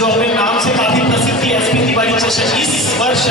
जो अपने नाम से काफी प्रसिद्ध थी एसपी तिवारी चषक, इस वर्ष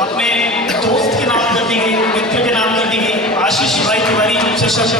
अपने दोस्त के नाम कर दी गई, मित्र के नाम कर दी गई, आशीष भाई तिवारी चषक।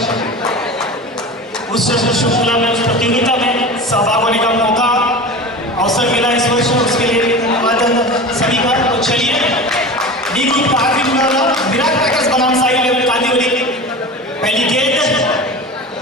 उस श्रृंखला में, उस प्रतियोगिता में सहभाग होने का मौका अवसर मिला इस वर्ष, उसके लिए धन्यवाद सभी का। तो चलिए डी ग्रुप का आखिरी मुकाबला विराट पैकर्स बनाम साई लेवल कांदिवली। पहली गेंद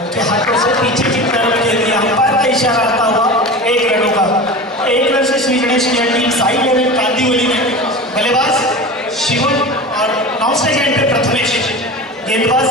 उनके हाथों से पीछे की तरफ खेल दिया, अंपायर का इशारा आता हुआ 1 रनों का। 1 रन से श्री गणेश की टीम साई लेवल कांदिवली में। बल्लेबाज शिवम और नौस्टे गेंद पे प्रथमेश, गेंदबाज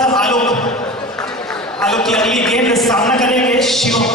आलोक की अगली गेंद सामना करेंगे शिवम।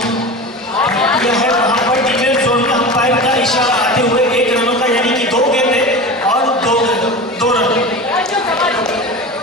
यह है वहां पर डिटेल जोन में अंपायर का इशारा आते हुए 1 रनों का, यानी कि 2 गेंदें और 2 रन।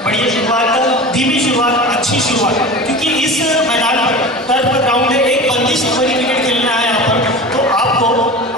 बढ़िया शुरुआत, धीमी शुरुआत, अच्छी शुरुआत, क्योंकि इस मैदान पर टर्फ ग्राउंड है, एक बंदिश में बड़ी क्रिकेट खेलना है यहाँ पर, तो आपको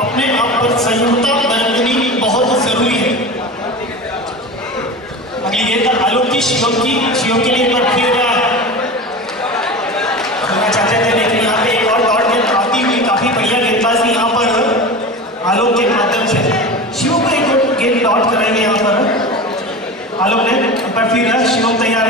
अपने आप पर संयमता बरतनी बहुत जरूरी है। अगली गेंद आलोक की शिवम के लिए एक बार फिर चाहते थे, लेकिन यहाँ पे एक और डॉट गेंद आती हुई, काफी बढ़िया गेंदबाजी यहाँ पर आलोक के माध्यम से शिवम को एक और गेंद डॉट कराएंगे यहाँ पर आलोक ने। पर फिर शिवम तैयार,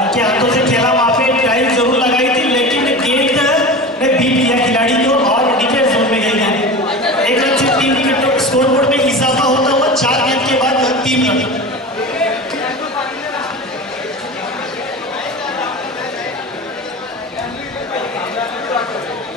उनके हाथों से खेला, वहां पे ड्राइव जरूर लगाई थी, लेकिन गेंद ने बीट लिया खिलाड़ी को और विकेट जोन में गई है। 1 रन से 3 विकेट स्कोरबोर्ड में इजाफा होता हुआ 4 गेंद के बाद 3 रन।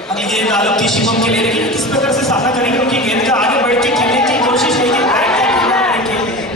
अगली गेंद आलोक की शिवम के लिए, लेकिन किस प्रकार से सामना करेंगे, उनकी गेंद का आगे बढ़ के खेलने की कोशिश है,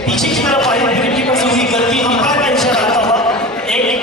पीछे की तरफ आई, विकेट कीपर से हुई गलती, अंपायर का इशारा आता हुआ 1 रन।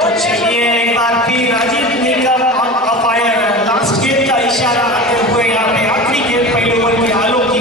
तो चलिए एक बार फिर राजीव निगम अंपायर, लास्ट गेंद का इशारा आते हुए यहाँ पे आखिरी गेंद पहले ओवर की आलोक की।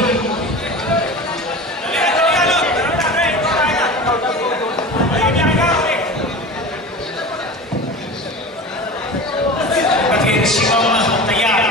शिवम तैयार,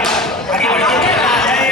आगे बढ़ के खेलना है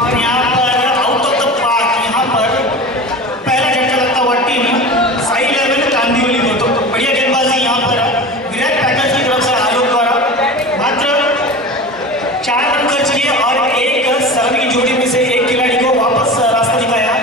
और यहाँ पर आउट ऑफ द पार्क, यहाँ पर पहला झटका लगता हुआ टीम साई लेवल कांदिवली को। तो बढ़िया गेंदबाजी यहाँ पर विराट पैकर्स की तरफ से आलोक द्वारा, मात्र 4 रन खर्च किए और एक सरन की जोड़ी में से एक खिलाड़ी को वापस रास्ता दिखाया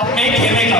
अपने खेलने का।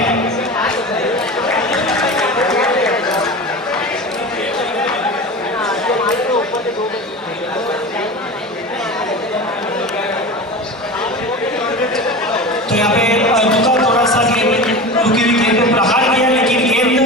तो यहाँ पे रुका थोड़ा सा गेंद, रुकी हुई गेंद पे प्रहार किया, लेकिन गेंद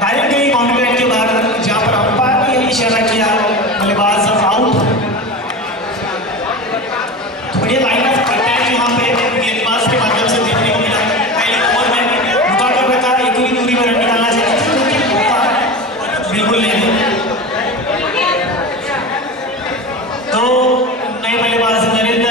डायरेक्ट गई बाउंड्री लाइन के बाहर, जहाँ पर अंपायर ने इशारा किया बल्लेबाज आउट। तो बढ़िया लाइन ऑफ अटैक यहाँ पे गेंदबाज के माध्यम से देखने को मिला। पहले ओवर में रुका कर रखा, एक ही दूरी में रन निकालना चाहिए, बिल्कुल नहीं। तो नए बल्लेबाज नरेंद्र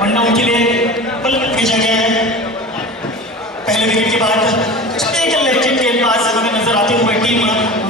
वन्ना उनके लिए भेजा गया है पहले विकेट के बाद। एक लेफ्ट गेंदबाज हमें नजर आते हुए टीम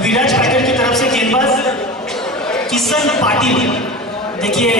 विराट पैकर की तरफ से गेंदबाज किशन पाटिल। देखिए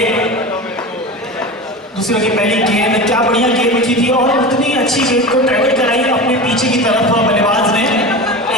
दूसरे की पहली गेंद, क्या बढ़िया गेंद की थी और उतनी अच्छी गेंद को ट्रैवल कराई अपने पीछे की तरफ बल्लेबाज ने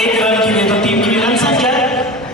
1 रन के लिए। तो टीम की रन संख्या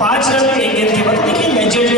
5 रन 1 गेंद के बाद। देखिए लेजेंड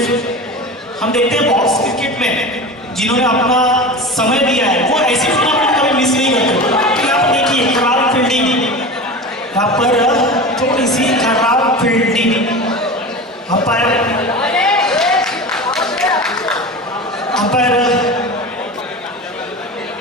हम देखते हैं बॉक्स क्रिकेट में जिन्होंने अपना समय दिया है, वो ऐसी टूर्नामेंट कभी मिस नहीं करते। यहाँ पर देखिए खराब फील्डिंग, यहाँ पर थोड़ी सी खराब फील्डिंग, अंपायर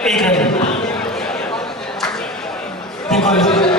1 रन, बिल्कुल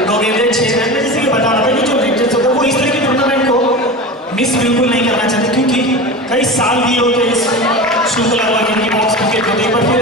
2 गेंदें 6 रन में। जैसे कि बता रहा था कि जो लेजेंड्स होते हैं वो इस तरह की टूर्नामेंट को मिस बिल्कुल नहीं करना चाहते, क्योंकि कई साल भी होते हैं इस श्रृंखला में बॉक्स क्रिकेट होते हैं। पर फिर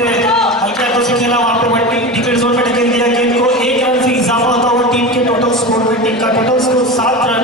हल्के हाथों से खेला, वहां पे डिफेंस जोन में ढकेल दिया गेंद को, 1 रन से इजाफा होता हुआ टीम के टोटल स्कोर में, टीम का total score 7 run,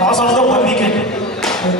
loss of the 1 wicket.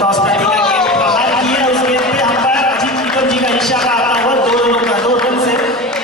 Toss batting का गेंद प्रहार किया, उस गेंद पे अंपायर अजीत निगम जी का इशारा आता हुआ 2 रनों का, 2 रन से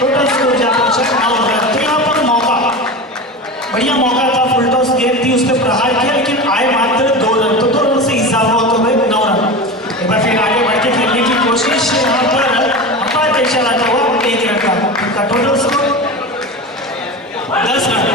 टोटल स्कोर जाकर 9 रन। तो यहाँ पर मौका, बढ़िया मौका था, फुल टॉस गेंद थी, उस पर प्रहार किया, लेकिन आए मात्र 2 रन। तो 2 रन से इजाफा होते हुए 9 रन। एक बार फिर आगे बढ़ के खेलने की कोशिश, यहाँ पर अंपायर का इशारा आता हुआ 1 रन का टोटल स्कोर 10 रन।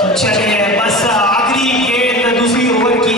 तो चलिए बस आखिरी गेंद दूसरी ओवर की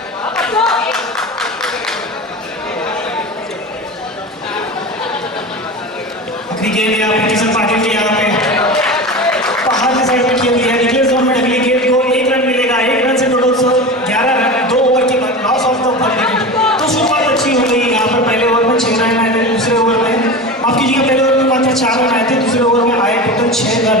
6 रन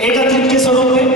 एक अतिरिक्त के स्वरूप में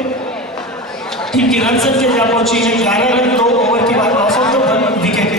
टीम की रन संख्या जहां पहुंची है 11 रन 2 ओवर के बाद लॉस ऑफ द विकेट।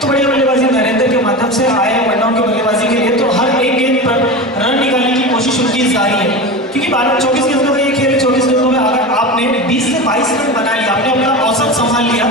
तो बढ़िया बल्लेबाजी नरेंद्र के माध्यम से आए हैं वनडाउन की बल्लेबाजी के लिए। तो हर एक गेंद पर रन निकालने की कोशिश उनकी जारी है, क्योंकि 24 गेंदों में ये खेल है। 24 गेंदों में अगर आपने 20 से 22 रन बना लिया, आपने अपना औसत संभाल लिया,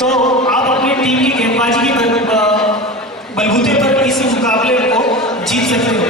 तो आप अपनी टीम की गेंदबाजी की बलबूते पर इस मुकाबले को जीत सकते हो।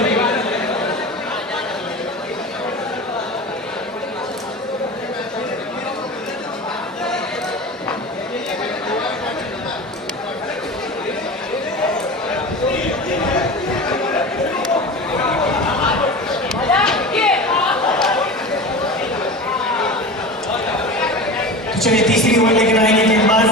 चलिए तीसरी ओवर लेकर आएंगे गेंदबाज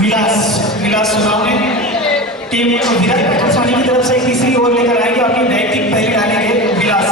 विलास सुनावने। टीम विराट पटवानी की तरफ से तीसरी ओवर लेकर आएंगे अपनी नैतिक पहले डालेंगे विलास।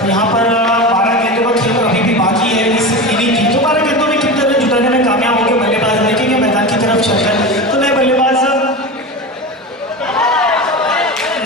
तो यहाँ पर 12 गेंदों का खेल अभी भी बाकी है इस इनिंग की। तो 12 गेंदों में कितने रन जुटाने में कामयाब होकर बल्लेबाज देखेंगे मैदान की तरफ चलकर। तो नए बल्लेबाज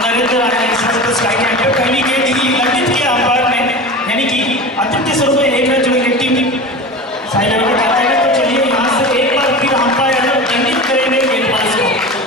नरेंद्र आए स्ट्राइक एंड पे पहली गेंद लंबित किया अंपायर ने, यानी कि अतिरिक्त स्वरूप में 1 रन जुड़ेंगे टीम साइड लाइन पर जाता है। तो चलिए यहाँ से एक बार फिर अंपायर दंडित करेंगे गेंदबाज को,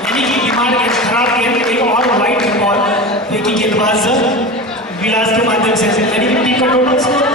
यानी कि डिमांड गेंद खराब गेंद एक और वाइट बॉल लेकिन गेंदबाज विलास के माध्यम से, यानी कि टीम का टोटल स्कोर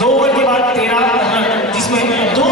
2 ओवर के बाद 13 रन, जिसमें 2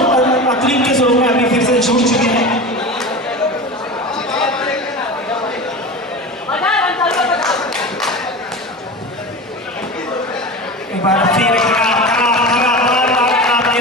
अतिरिक्त के स्वरूप में अभी फिर से छूट चुके हैं। एक बार फिर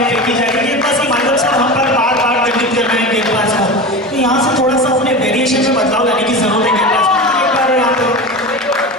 फेंकी जाएगी गेंदबाज के माध्यम से, हम पर बार दंडित कर रहे हैं गेंदबाज को। तो यहाँ से थोड़ा सा अपने वेरिएशन में बदलाव लाने की जरूरत है गेंदबाज को। एक बार यहाँ पे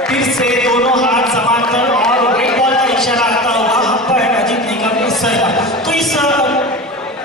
फिर से दोनों हाथ समाकर और व्हाइट बॉल का इशारा आता हुआ अंपायर अजीत निगम इस सर का। तो इस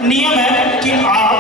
नियम है कि आप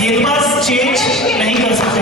गेंदबाज चेंज नहीं कर सकते।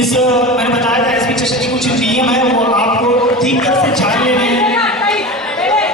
इस मैंने बताया था एसपी चेशन की कुछ नियम है, वो आपको ठीक तरह से जान लेने हैं।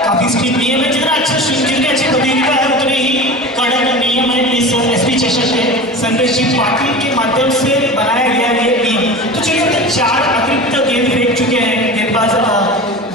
काफी स्ट्रिक्ट नियम है, जितनी अच्छी प्रतियोगिता है उतने ही कड़क नियम है इस एसपी चेशन के संदेश जी पाटिल के माध्यम से बनाया गया ये नियम। तो चलिए अब तक 4 अतिरिक्त गेंद फेंक चुके हैं गेंदबाज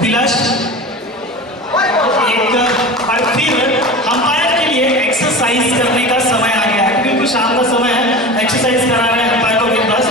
विलास। एक बार फिर अंपायर के लिए एक्सरसाइज करने का समय आ गया है, क्योंकि शाम का समय है, एक्सरसाइज करा रहे हैं अंपायर को गेंदबाज।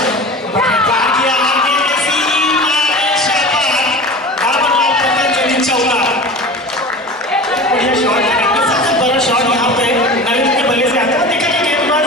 बड़ा शॉट यहाँ पे नरेंद्र के बल्ले से आता है। देखा कि गेंदबाज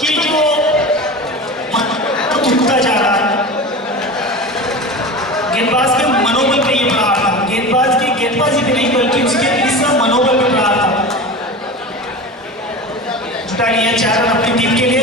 की जो टूटता जा रहा है, गेंदबाज के मनोबल पे ये प्रहार था। गेंदबाज की गेंदबाजी पे नहीं बल्कि उसके इस मनोबल पे प्रहार था। जुटा लिया 4 रन अपनी टीम के लिए।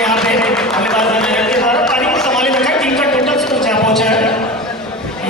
यहाँ पे बल्लेबाज के द्वारा पारी को संभाले रखा है। टीम का टोटल स्कोर क्या पहुंचा है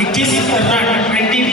21 रन 21।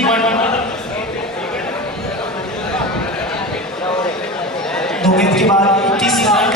2 गेंद के बाद 21 रन।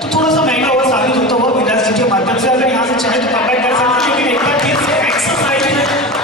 तो थोड़ा सा महंगा ओवर साबित होता हुआ विलास जी के माध्यम से, अगर यहाँ से चाहे तो कमबैक कर सकते हैं, लेकिन एक बार फिर से एक्सरसाइज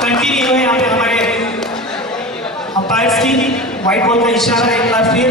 कंटिन्यू है यहाँ पे हमारे अंपायर्स की। व्हाइट बॉल का इशारा एक बार फिर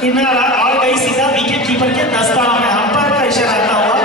किनारा और गई सीधा विकेट कीपर के दस्ताना में। अंपायर का इशारा आता हुआ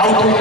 आउट।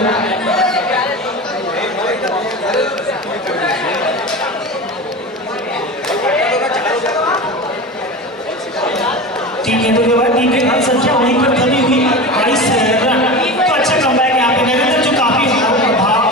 3 गेंदों के बाद टीम की रन संख्या वहीं पर कमी हुई 22 रन। तो अच्छा कमबैक यहाँ पे नरेंद्र जो काफी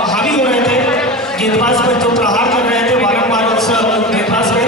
हावी हो रहे थे गेंदबाज पर, जो प्रहार कर रहे थे बारंबार उस गेंदबाज पे,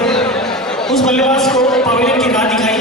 उस बल्लेबाज को पवेलियन की राह दिखाई।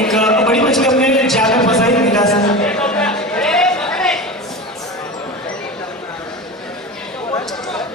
एक बड़ी मछली अपने जाल में फंसाई विलास।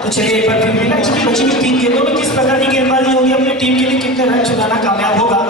तो चलिए एक बार फिर विलास की बची हुई 3 गेंदों में किस प्रकार की गेंदबाजी होगी, अपनी टीम के लिए कितने रन चुनाना कामयाब होगा।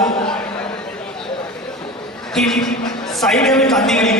टीम साइड में कांदी गई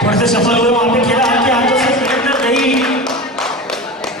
थोड़े से सफल हुए वहां पे, खेला हाथ के हाथों से गई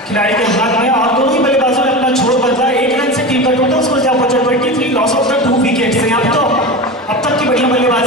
खिलाड़ी के हाथ में, और दोनों ही बल्लेबाजों ने अपना छोड़ बदला। 1 रन से टीम का टोटल स्कोर जा पहुंचा 23, लॉस ऑफ द 2 विकेट्स। यहाँ पे तो अब तक की बढ़िया बल्लेबाजी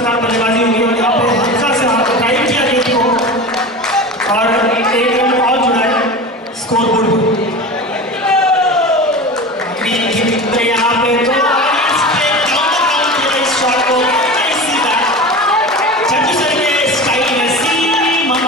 प्रकार बल्लेबाजी हुई और यहाँ पे हल्का से हाथ ड्राइव किया गेंद को और एक रन और जुड़ा है स्कोर बोर्ड पर। यहाँ पे तो इस शॉट को सीधा छत्तीसगढ़ के स्टाइल में सीमा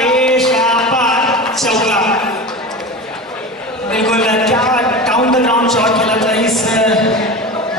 रेशा पर चौका। बिल्कुल क्या डाउन द ग्राउंड शॉट खेला था, इस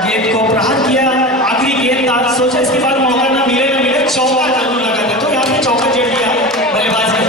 गेंद को प्रहार किया। आखिरी गेंद सोचा इसके बाद मौका ना मिले चौका जरूर लगा था, तो यहाँ पे चौका जड़ दिया बल्लेबाज ने।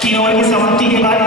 3 ओवर की समाप्ति के बाद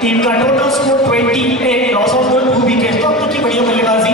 टीम का total score 28, loss of 2 wicket. तो अब तक की बढ़िया बल्लेबाजी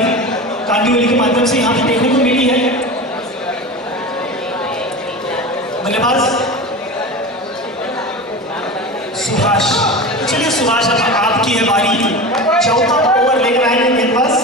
कांदिवली के माध्यम से यहाँ पे देखने को मिली है। बल्लेबाज सुभाष। चलिए सुभाष, अब आपकी है बारी। चौथा ओवर लेकर आएंगे गेंदबाज।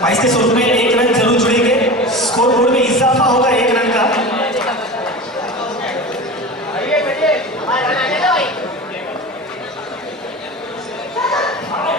22 के शुरू में 1 रन जरूर जुड़ेंगे, स्कोर बोर्ड में इजाफा होगा 1 रन का।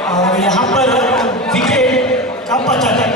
और यहाँ पर विकेट का पता है।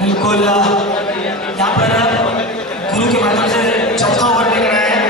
बिल्कुल यहाँ पर गुरु के माध्यम से चौथा ओवर लेकर आए हैं।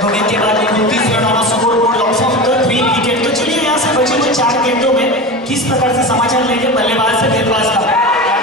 दो गेंद के बाद 29 रन और score board loss of 3 wicket. तो चलिए यहाँ से बचे हुए 4 गेंदों में किस प्रकार से समाचार लेंगे बल्लेबाज से गेंदबाज का।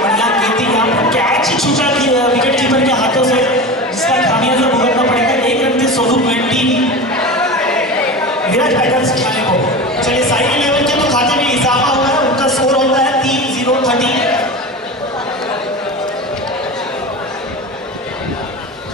बढ़िया गेंदी यहाँ पर कैच छूटा विकेट कीपर के हाथों से, जिसका खामियाजा भुगतना पड़ेगा। 1 रन के स्वरूप में टीम विराट टाइगर्स खाने को। चलिए साइकिल लेवल के तो खाते में इजाफा हुआ है, उनका स्कोर होता है 3-0-30।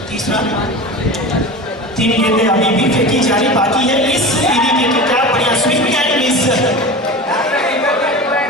तीसरा 3 गेंदें अभी भी फेंकी जा रही बाकी है इस इनिंग में। क्या बढ़िया स्विंग एंड मिस,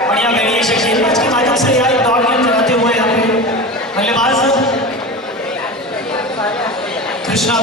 बढ़िया वेरिएशन गेंदबाज के माध्यम से यार डॉट गेंद कराते हुए यहाँ पे बल्लेबाज कृष्णा।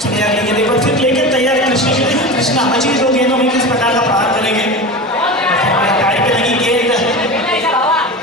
चलिए अगली गेंद पर फिर लेकर तैयार है कृष्णा के लिए। कृष्णा बची 2 गेंदों में किस प्रकार का प्रहार करेंगे। पैर पे लगी गेंद,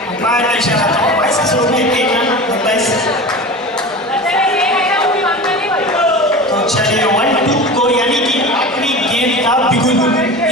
अंपायर का इशारा था। 22 के शुरू में 1 रन 22। तो चलिए 1-2 को, यानी कि आखिरी गेंद का बिगुल।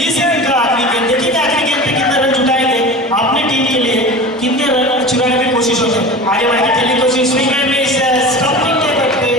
इस इनिंग का आखिरी गेंद, देखिए आखिरी गेंद पे कितने रन जुटाएंगे अपनी टीम के लिए, कितने रन चुराने की कोशिश होगी। आगे बढ़ के खेलने की कोशिश स्विंग एंड मिस, स्टंपिंग के करते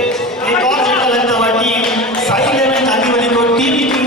एक और झटका लगता हुआ टीम साइड लेवल कांदिवली को टीम की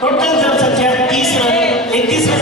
टोटल जनसंख्या 30 रन 31 रन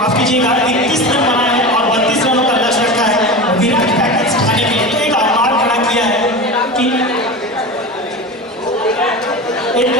माफ कीजिएगा 31 रन बनाए हैं और 32 रनों का लक्ष्य रखा है विराट टाइगर्स खाने के लिए। तो एक आभार खड़ा किया है कि एक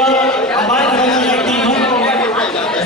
आभार खड़ा किया है टीम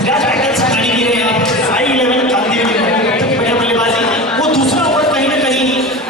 विराट टाइगर्स खाने के लिए यहाँ पर साइड लेवल कांदिवली में बढ़िया बल्लेबाजी। वो दूसरा ओवर कहीं ना कहीं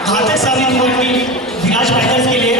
घातक साबित हुआ कि विराट टाइगर्स के लिए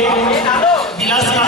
विलास का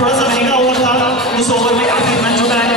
थोड़ा सा महंगा ओवर था। उस ओवर में काफी रन जुटा है।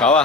कावा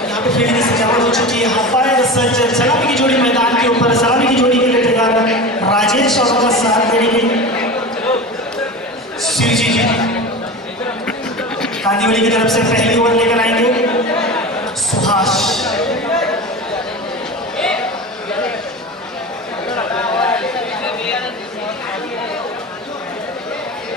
यहाँ पे फील्ड की सजावट हो चुकी है। अंपायर सज्जन सलामी की जोड़ी मैदान के ऊपर, सलामी की जोड़ी के लिए तैयार राजेश और उनका साथ देंगे शिव जी कांदीवली की तरफ से पहली ओवर लेकर आएंगे सुभाष।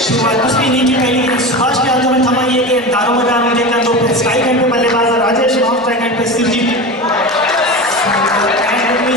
शुरुआत दूसरी इनिंग की पहली गेंद सुभाष के हाथों में थमा ये गेंद दारोमदार में देखकर दो स्ट्राइक एंड पे बल्लेबाज राजेश, नॉन स्ट्राइक एंड पे शिवजी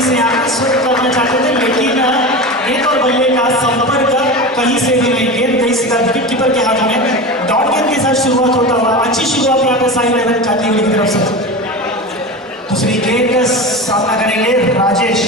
से आगे स्विच करना चाहते थे, लेकिन गेंद और बल्ले का संपर्क कहीं से भी नहीं। गेंद गई सीधा विकेट कीपर के हाथों में। डॉट गेंद के साथ शुरुआत होता हुआ अच्छी शुरुआत यहाँ पे साई लेवल कांदीवली की तरफ से। दूसरी गेंद का सामना करेंगे राजेश।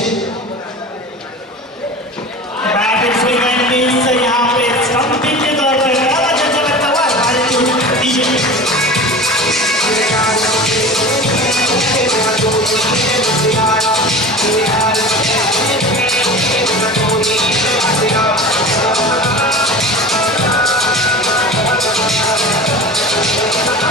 यहाँ पे स्टंपिंग के तौर पर लगता हुआ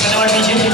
धन्यवाद दीजिए।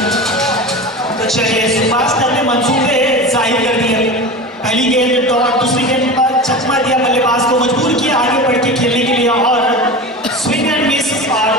तो चलिए सुभाष ने अपने मंसूबे जाहिर कर दिए। पहली गेंद डॉट, दूसरी गेंद पर चकमा दिया, बल्लेबाज को मजबूर किया आगे बढ़ के खेलने के लिए और स्विंग एंड मिस और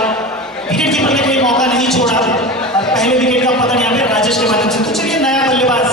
विकेट कीपर ने कोई मौका नहीं छोड़ा और पहले विकेट का पतन यहाँ पे राजेश के माध्यम से। तो चलिए नया बल्लेबाज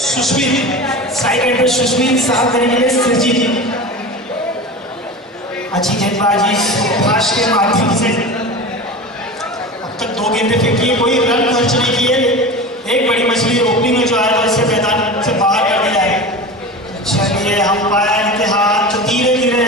सुष्मित, साइड एंड पे सुष्मित साफ करेंगे सिरजीत। अच्छी गेंदबाजी सुभाष के माध्यम से। अब तक दो गेंदें फेंकी है, कोई रन खर्च नहीं किए। एक बड़ी मछली ओपनिंग में जो आया उससे मैदान से बाहर कर दिया है। चलिए अंपायर के हाथ धीरे धीरे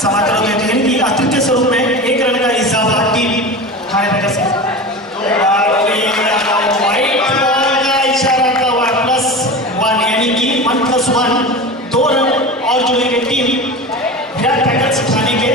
समाचार देते हैं कि अतिरिक्त स्वरूप में एक रन का इजाफा टीम हारे कर सकती है। वाइट बॉल का इशारा का हुआ +1 यानी कि 1+1 2 रन और जुड़ेगी टीम विराट टाइगर्स उठाने के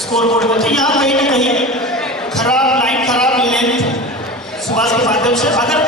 स्कोर बोर्ड में। तो यहाँ कहीं ना कहीं खराब लाइन, खराब लेंथ सुभाष के माध्यम से अगर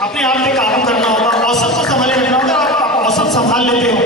अपने आप पे काबू करना होगा, औसत को संभाले रखना होगा। आप औसत संभाल लेते हो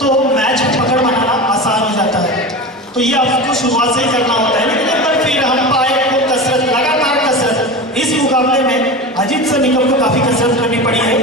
तो मैच पकड़ बनाना आसान हो जाता है। तो ये आपको शुरुआत से ही करना होता है, लेकिन एक बार फिर अंपायर को कसरत, लगातार कसरत। इस मुकाबले में अजीत सर निकम को काफी कसरत करनी पड़ी है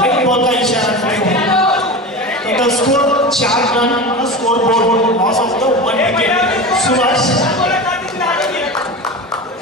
वाइट बॉल का इशारा करते हुए। Total score 4 run, score board loss of the 1 wicket. Subhash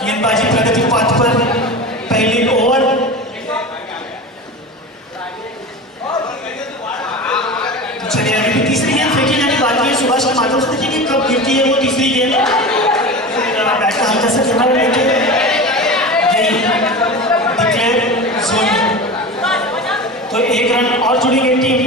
गेंदबाजी प्रगति पथ पर पहली ओवर। चलिए अभी तीसरी गेंद फेंकी जाने बाकी है सुभाष के माध्यम से। देखिए कि कब गिरती है वो तीसरी गेंद। बैट का हल्का सा किनारा लेके डिक्लेयर जोन। तो 1 रन और जुड़ेगी टीम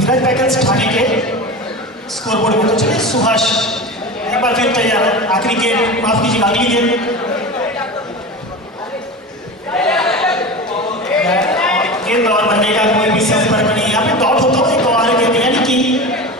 विराट टाइगर्स ठाणे के स्कोर बोर्ड में। तो चलिए सुभाष एक बार फिर तैयार है। आखिरी गेंद, माफ कीजिए अगली गेंद। गेंद और बनने का कोई भी संपर्क नहीं। यहाँ पे डॉट होता है, यानी कि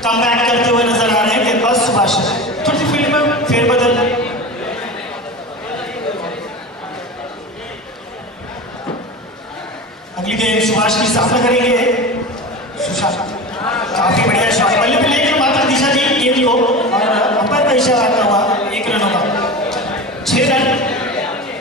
कम बैक करते हुए नजर आ रहे हैं गेंदबाज सुभाष। थोड़ी सी फील्ड में फेरबदल। अगली गेंद सुभाष की सामना करेंगे सुशांत। काफी बढ़िया शॉट, बल्ले पे लेकर मात्र दिशा दी गेंद को और अंपायर का इशारा आता हुआ 1 रन होगा। 6 रन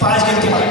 5 गेंद के बाद।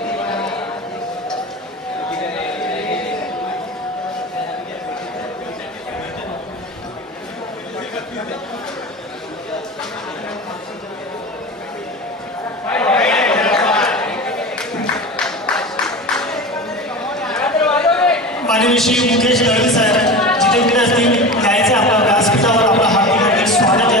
माननीय श्री मुकेश दवे सर जिथे इकडे असतील यायचे आपल्या व्यासपीठावर आपलं हार्दिक स्वागत आहे।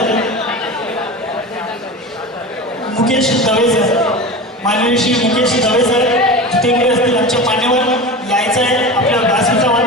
मुकेश दवे सर, माननीय श्री मुकेश दवे सर जिथे इकडे असतील आमच्या मान्यवर यायचं आहे आपल्या व्यासपीठावर।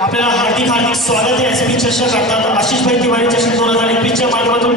आपल्याला हार्दिक स्वागत आहे। एसपी चषक करतात आशीषभाई तिवारी चषक 2021 च्या माध्यमातून।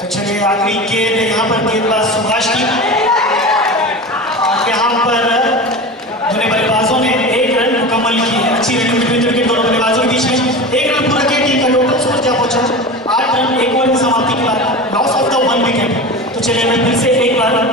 तो चलिए आखिरी गेंद यहाँ पर गेंदबाज सुभाष की और यहाँ पर दोनों बल्लेबाजों ने 1 रन मुकम्मल की है। अच्छी रनिंग के दोनों बल्लेबाजों के बीच में 1 रन पूरा किया। टीम का टोटल स्कोर क्या पहुंचा? 8 रन 1 ओवर की समाप्ति के बाद, लॉस ऑफ द 1 विकेट। तो चलिए मैं फिर से एक बार ओवर।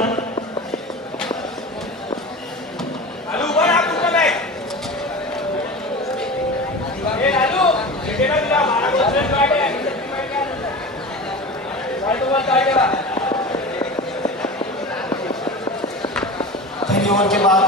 पहले ओवर के बाद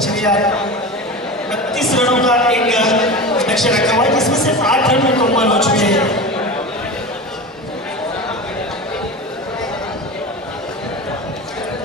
चलिए 32 रनों का एक लक्ष्य रखा हुआ है, जिसमें से 8 रन मुकम्मल हो चुके हैं।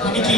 यानी कि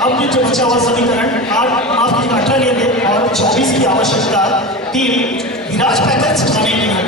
अब जो बचा हुआ समीकरण 18 गेंदें और 24 की आवश्यकता टीम विराट पैकेज उठाने की है।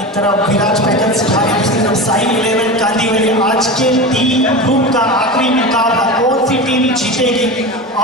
एक तरफ विराट पैकेज उठाने, दूसरी तरफ साई 11 कांदीवली। आज के डी ग्रुप का आखिरी मुकाबला कौन सी टीम जीतेगी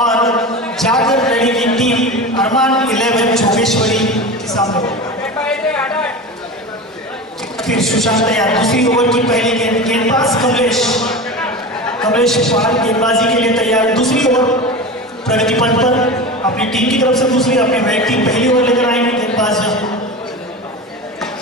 और जाकर लड़ेगी टीम अरमान 11 जोगेश्वरी के सामने। फिर सुशांत तैयार, दूसरी ओवर की पहली गेंद, गेंदबाज कमलेश पाल गेंदबाजी के लिए तैयार। दूसरी ओवर प्रगति पथ पर अपनी टीम की तरफ से, दूसरी अपने व्यक्ति पहली ओवर लेकर आएंगे गेंदबाज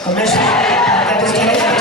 कमलेश।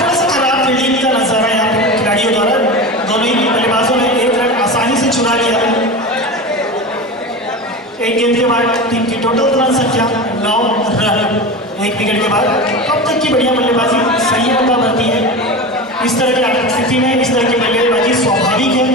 थोड़ा सा खराब फील्डिंग का नजारा यहाँ पे खिलाड़ियों द्वारा, दोनों ही बल्लेबाजों ने 1 रन आसानी से चुरा लिया। एक गेंद के बाद टीम की टोटल रन संख्या 9 रन। एक विकेट के बाद कब तक की बढ़िया बल्लेबाजी संयमता बनती है। इस तरह की आर्थिक स्थिति में इस तरह की बल्लेबाजी स्वाभाविक है।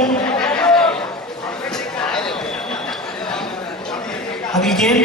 अगली गेंद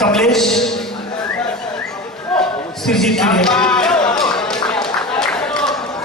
कमलेश सिरजीत की गेंद,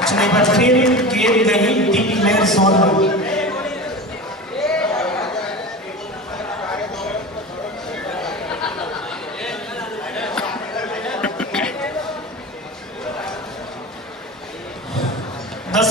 चले बाद फिर गेंद गई डिक्लेयर जोन में।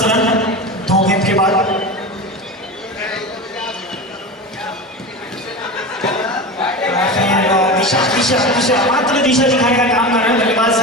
रन 2 गेंद के बाद। दिशा मात्र दिशा दिखाने का काम कर रहे हैं बल्लेबाज।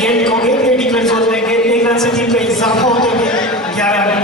गेंद को गेंद के डिक्लेयर जोन में, गेंद 1 रन से टीम का इजाफा होते हुए 11 रन।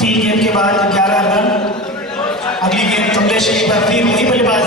3 गेंद के बाद 11 रन। अगली गेंद कमलेश एक बार फिर वही बल्लेबाज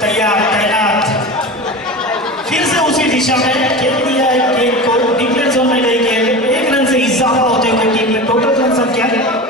तैयार तैनात, फिर से उसी दिशा में खेल दिया है। गेंद को डिक्लेयर जोन में गई गेंद, 1 रन से इजाफा होते हुए टीम में टोटल रन संख्या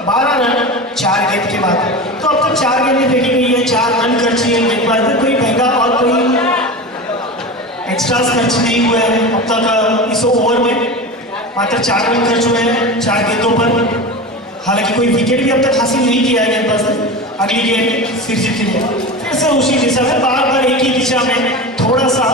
12 रन 4 गेंद के बाद। तो अब तक 4 गेंदें फेंकी गई है, 4 रन खर्ची है। गेंदबाज में कोई महंगा और कोई एक्स्ट्रास खर्च नहीं हुए हैं अब तक इस ओवर में। मात्र 4 रन खर्च हुए हैं 4 गेंदों पर। हालांकि कोई विकेट भी अब तक हासिल नहीं किया है गेंदबाज ने। अगली गेंद सिरजीत के लिए, फिर से उसी दिशा में, बार-बार एक ही दिशा में थोड़ा सा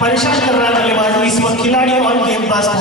परेशान कर रहा है बल्लेबाज इस वक्त खिलाड़ी और गेंदबाज को,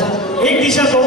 एक दिशा को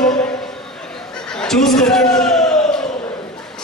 चूज करके।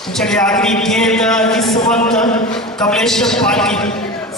तो चलिए आखिरी गेंद इस वक्त कमलेश पाल की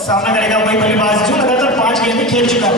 सामना करेगा वही बल्लेबाज जो लगातार 5 गेंदें खेल चुका है।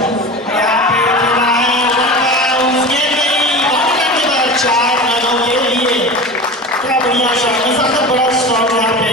यहाँ पे खेला है 4 रनों के लिए। क्या बढ़िया शॉट, बड़ा शॉट यहाँ पे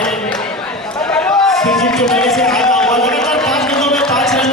सिरजीत के बल्ले से आगा हुआ। लगातार 5 गेंदों में 5 रन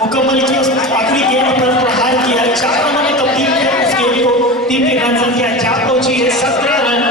मुकम्मल किए। आखिरी गेंद पर प्रहार किया, 4 रनों में तब्दील किया उस गेंद को। टीम की रन संख्या 4 पहुंची है 17 रन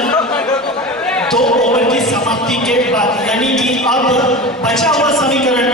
2 ओवर की समाप्ति के बाद। यानी कि अब बचा हुआ समीकरण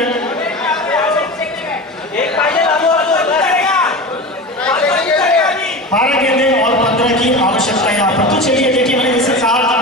12 गेंदें और 15 की आवश्यकता है यहाँ पर। तो चलिए देखिए, मैंने जैसे कहा था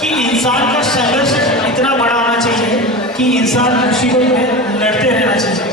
कि इंसान का संघर्ष इतना बड़ा होना चाहिए कि इंसान मुसीबत में लड़ते रहना चाहिए।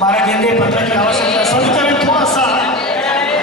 12 गेंदें 15 की आवश्यकता। समीकरण थोड़ा सा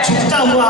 झुकता हुआ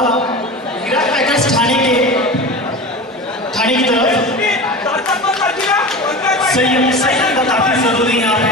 विराट पैकेज थाने की तरफ। संयम का काफी जरूरी यहाँ पे।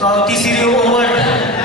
तो तीसरी ओवर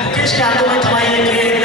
मुकेश के हाथों में थमाई है गेंद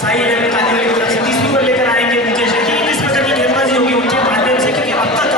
साई 11 कांदीवली की तरफ से। तीसरी ओवर लेकर आएंगे मुकेश की किस प्रकार की गेंदबाजी होगी उनके माध्यम से, क्योंकि अब तक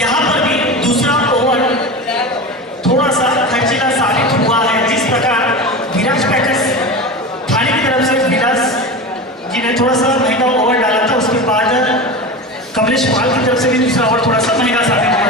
यहाँ पर भी दूसरा ओवर थोड़ा सा खर्चीला साबित हुआ है। जिस प्रकार विराट पैकेज थाने की तरफ से विराज जी ने थोड़ा सा महंगा ओवर डाला था, उसके बाद कमलेश पाल की तरफ से भी दूसरा ओवर थोड़ा सा महंगा साबित हुआ।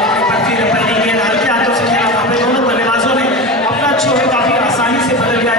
पहली गेंद हल्के हाथों से खेला, दोनों बल्लेबाजों ने अपना जो है काफी आसानी से बदल गया।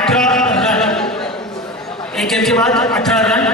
18 रन, एक गेंद के बाद 18 रन,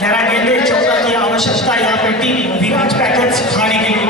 11 गेंदे, चौका की आवश्यकता यहाँ पे टीम विराज पैकेट्स खाने के लिए।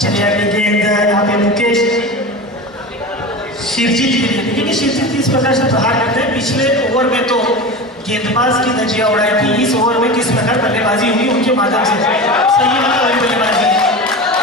चलिए अगली गेंद यहाँ पे मुकेश शिवजीत की, देखिए शिवजीत इस प्रकार से प्रहार करते हैं। पिछले ओवर में तो गेंदबाज की धज्जियां उड़ाई थी, इस ओवर में किस प्रकार बल्लेबाजी हुई उनके माध्यम से सही बल्लेबाजी,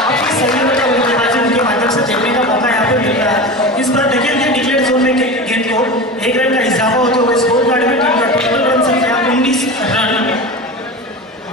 काफी सही बल्लेबाजी उनके माध्यम से देखने का मौका यहाँ पे मिल रहा है। इस बार देखिए डिक्लेयर जोन में गेंद को 1 रन का इजाफा होते हुए स्कोर कार्ड में टीम का टोटल रन संख्या 19 रन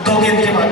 2 गेंद के बाद।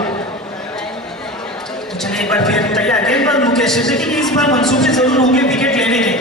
तो चलिए एक बार फिर तैयार गेंदबाज मुकेश, देखिए इस बार मंसूबे जरूर होंगे विकेट लेने के,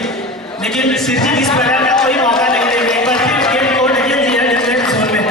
लेकिन सिर्फ इस प्रकार का कोई मौका नहीं देंगे। एक बार फिर गेंद को ढकेल दिया डिक्लेयर जोन में,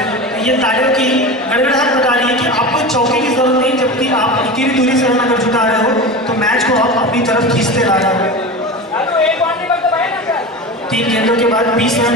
ये तालियों की गड़गड़ाहट बता रही है कि आपको चौके की जरूरत नहीं, जबकि आप इतनी दूरी से रन अगर जुटा रहे हो तो मैच को आप अपनी तरफ खींचते ला रहे हो। 3 गेंदों के बाद 20 रन,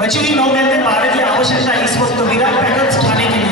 बची हुई 9 गेंदें, 12 की आवश्यकता है इस वक्त विराट पैकेट्स उठाने के लिए।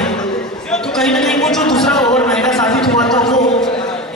तो कहीं ना कहीं वो जो दूसरा ओवर महंगा साबित हुआ था वो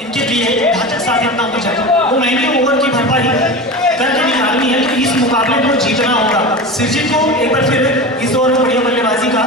इनके लिए घातक साबित ना हो जाए, वो महंगे ओवर की भरपाई करके निकालनी है। तो इस मुकाबले को जीतना होगा, सिरजीत को एक बार फिर इस ओवर में बढ़िया बल्लेबाजी का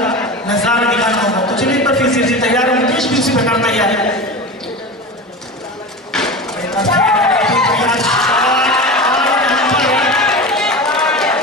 नजारा दिखाना होगा। तो चलिए एक बार फिर सिरजीत तैयार है, मुकेश भी उसी प्रकार तैयार है।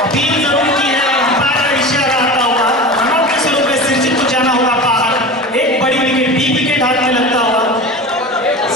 अपील जरूर की है, अंपायर का इशारा आता होगा, रनआउट के स्वरूप में सिरजीत को जाना होगा बाहर, एक बड़ी विकेट, बिग विकेट हाथ में लगता होगा,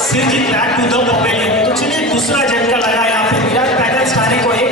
सिरजीत बैक टू द पवेलियन। तो चलिए दूसरा झटका लगा यहाँ पे विराट पैकेट्स खाने को, एक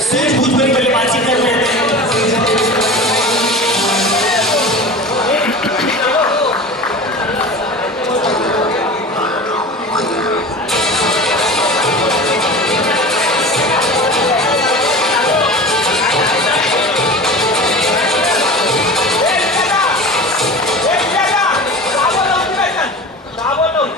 सूझबूझ भरी बल्लेबाजी कर लेते हैं।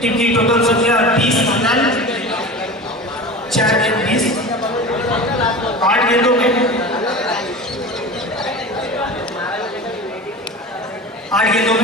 टीम की टोटल संख्या 20 रन, 4 गेंद 20, 8 गेंदों में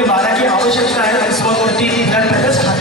12 की आवश्यकता है इस वक्त टीम विराट पैकेट्स खाने।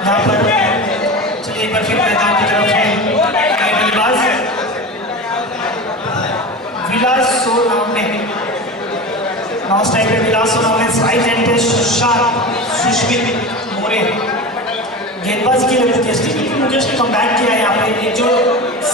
यहाँ पर चलिए एक बार फिर मैदान की तरफ बल्लेबाज विलास सोनावने, लास्ट टाइम पे विलास सोनावने, राइट हैंड पे सुष्मित मोरे, गेंदबाज के लिए मुकेश, क्योंकि मुकेश ने कमबैक किया है यहाँ पे। एक जो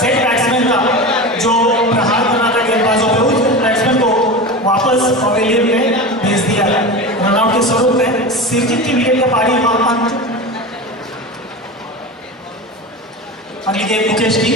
सेट बैट्समैन का जो प्रहार करना था गेंदबाजों पे, उस बैट्समैन को वापस पवेलियन में भेज दिया रनआउट के स्वरूप में। सिरजीत की विकेट का पारी अंत, अगली गेंद मुकेश की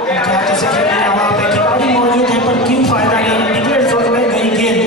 वहां पे खिलाड़ी मौजूद है पर क्यों फायदा नहीं, डिक्लेयर जोन में गई गेंद।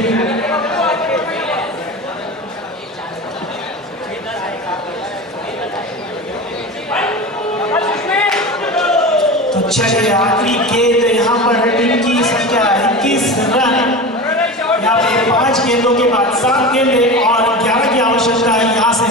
तो चलिए आखिरी गेंद यहाँ पर टीम की संख्या 21 रन, यहाँ पे 5 गेंदों के बाद 7 गेंदे और 11 की आवश्यकता है यहाँ से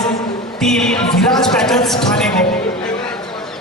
टीम विराज पैकेट्स खाने को।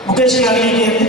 मुकेश की अगली गेंद,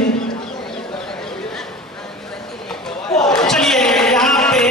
चलिए यहाँ पे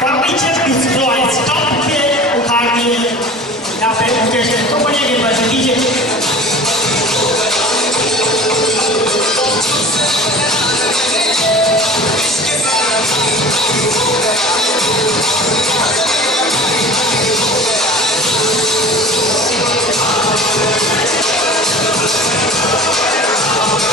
फर्नीचर डिस्ट्रॉय स्टॉप के उखाड़ दिए यहाँ पे मुकेश ने, तो बढ़िया गेंदबाजी कीजिए।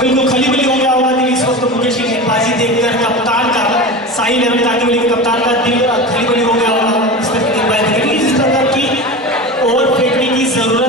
बिल्कुल खली बली हो गया होगा दिल इस वक्त मुकेश की गेंदबाजी देखकर, कप्तान का साहिल अहमद कादिवली के कप्तान का दिल खली बली हो गया होगा इस तरह की गेंदबाजी, इस प्रकार की ओवर फेंकने की जरूरत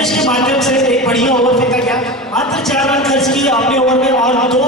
मुकेश के माध्यम से एक बढ़िया ओवर फेंका गया, मात्र 4 रन खर्च किए अपने ओवर में और 2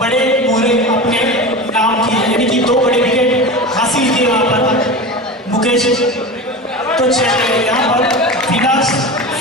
बड़े मोहरे अपने नाम किए, यानी कि 2 बड़े विकेट हासिल किए वहां पर मुकेश। तो चलिए यहाँ पर विलास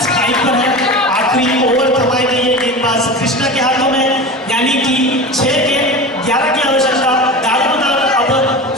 स्ट्राइक पर है, आखिरी ओवर थमाई गई है गेंदबाज कृष्णा के हाथों में, यानी कि 6 के 11 की आवश्यकता दारोमदार अब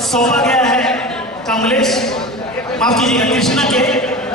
सौंपा गया है कमलेश, माफ कीजिएगा कृष्णा के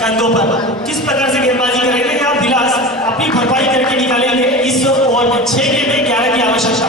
कंधों पर। किस प्रकार से गेंदबाजी करेंगे या विलास अपनी भरपाई करके निकालेंगे इस ओवर में? 6 गेंद 11 की आवश्यकता।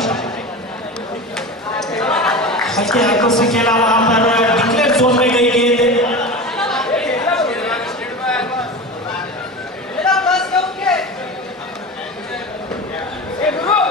हल्के हाथों से खेला, वहां पर डिक्लेयर जोन में गई गेंद,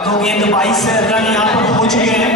दो गेंद 22 रन यहाँ पर हो चुके हैं,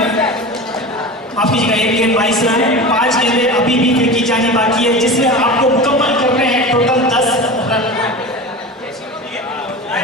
माफ कीजिएगा 1 गेंद 22 रन, 5 गेंदें अभी भी फेंकी जानी बाकी है, जिसमें आपको मुकम्मल करने हैं टोटल 10 रन।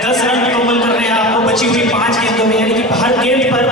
10 रन मुकम्मल करने हैं आपको बची हुई 5 गेंदों में, यानी कि हर गेंद पर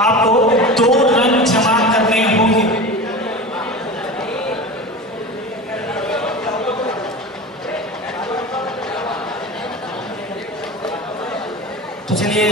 आपको 2 रन जमा करने होंगे। तो चलिए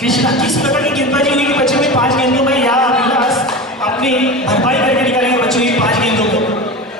कृष्णा किस प्रकार की गेंदबाजी हुई कि बची हुई 5 गेंदों में या विलास अपनी भरपाई करके निकालेंगे बची हुई 5 गेंदों को?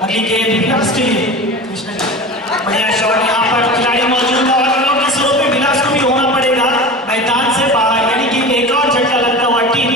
अगली गेंद विलास के लिए, कृष्णा बढ़िया शॉट, यहाँ पर खिलाड़ी मौजूद है और रनों के स्वरूप में विलास को भी होना पड़ेगा मैदान से बाहर, यानी कि एक और झटका लगता हुआ टीम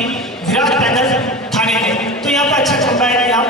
विराट पैदल थाने में। तो यहाँ पर अच्छा चल रहा है यहाँ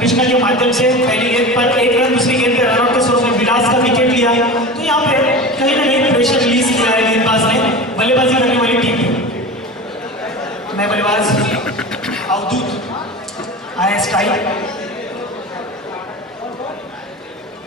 कृष्णा के माध्यम से, पहली गेंद पर 1 रन, दूसरी गेंद पर रनों के स्वरूप में विलास का विकेट लिया, तो यहाँ पे कहीं ना कहीं प्रेशर रिलीज किया है गेंदबाज ने बल्लेबाजी करने वाली टीम को। मैं बल्लेबाज अवधूत आया स्ट्राइक,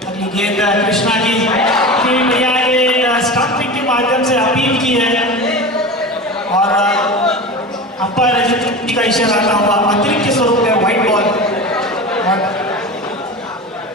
अगली गेंद कृष्णा की बढ़िया गेंद स्टंपिंग के माध्यम से अपील की है और अंपायर रजत का इशारा आता हुआ अतिरिक्त के स्वरूप में white ball.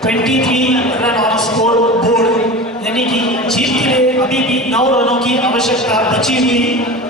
23 run on score board, यानी कि जीत के लिए अभी भी 9 रनों की आवश्यकता बची हुई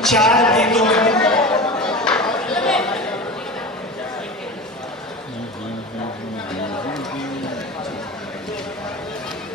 4 गेंदों में।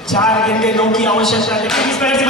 चार गेंदें 9 की आवश्यकता है, लेकिन इस तरह से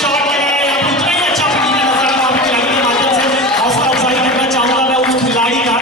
शॉट है, उतना ही अच्छा फील्डिंग का नजारा वहां पे खिलाड़ी के माध्यम से हौसला अफजाई करना चाहूंगा मैं उस खिलाड़ी का,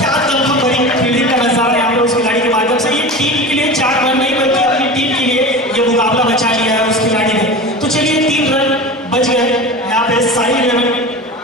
क्या तलखा भरी फील्डिंग का नजारा यहाँ पे उस खिलाड़ी के माध्यम से। ये टीम के लिए 4 रन नहीं बल्कि अपनी टीम के लिए ये मुकाबला बचा लिया है उस खिलाड़ी ने। तो चलिए 3 रन बच गए यहाँ पे साई लेवन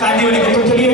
कांदिवली के। तो चलिए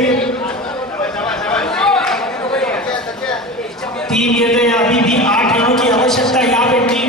3 गेंदें अभी भी 8 रनों की आवश्यकता यहाँ पे टीम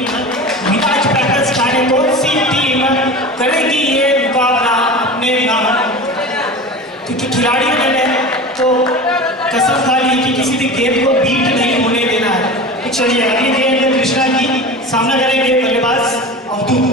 विराट पैदल थाने, कौन सी टीम करेगी ये मुकाबला अपने नाम, क्योंकि खिलाड़ियों ने तो कसम खा ली कि किसी भी गेंद को बीट नहीं होने देना है। तो चलिए अगली गेंद कृष्णा की सामना करेंगे बल्लेबाज अवधूत,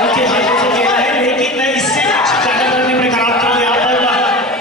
उनके हाथों से खेला है लेकिन इससे ज्यादा करने में खराब था, यहाँ पर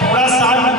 थोड़ा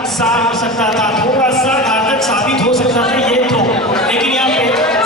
सा हो सकता था, थोड़ा सा घातक साबित हो सकता था ये तो, लेकिन यहाँ पे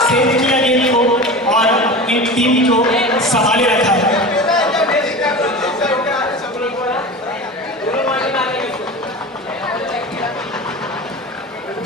सेव किया गेंद को और अपनी टीम को संभाले रखा है।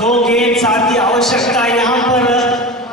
दो गेंद 7 की आवश्यकता यहाँ पर,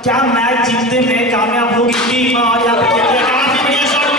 क्या मैच जीतने में कामयाब होगी टीम? और यहाँ पे काफी बढ़िया शॉट,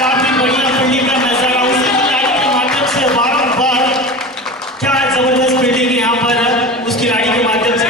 काफी बढ़िया फील्डिंग का नजारा उस खिलाड़ी के माध्यम से, बार क्या जबरदस्त फील्डिंग यहाँ पर उस खिलाड़ी के माध्यम से।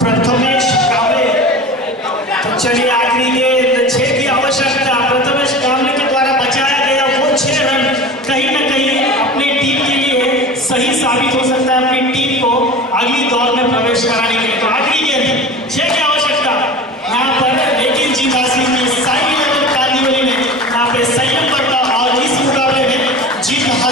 प्रथमेश कावे, तो चलिए आखिरी गेंद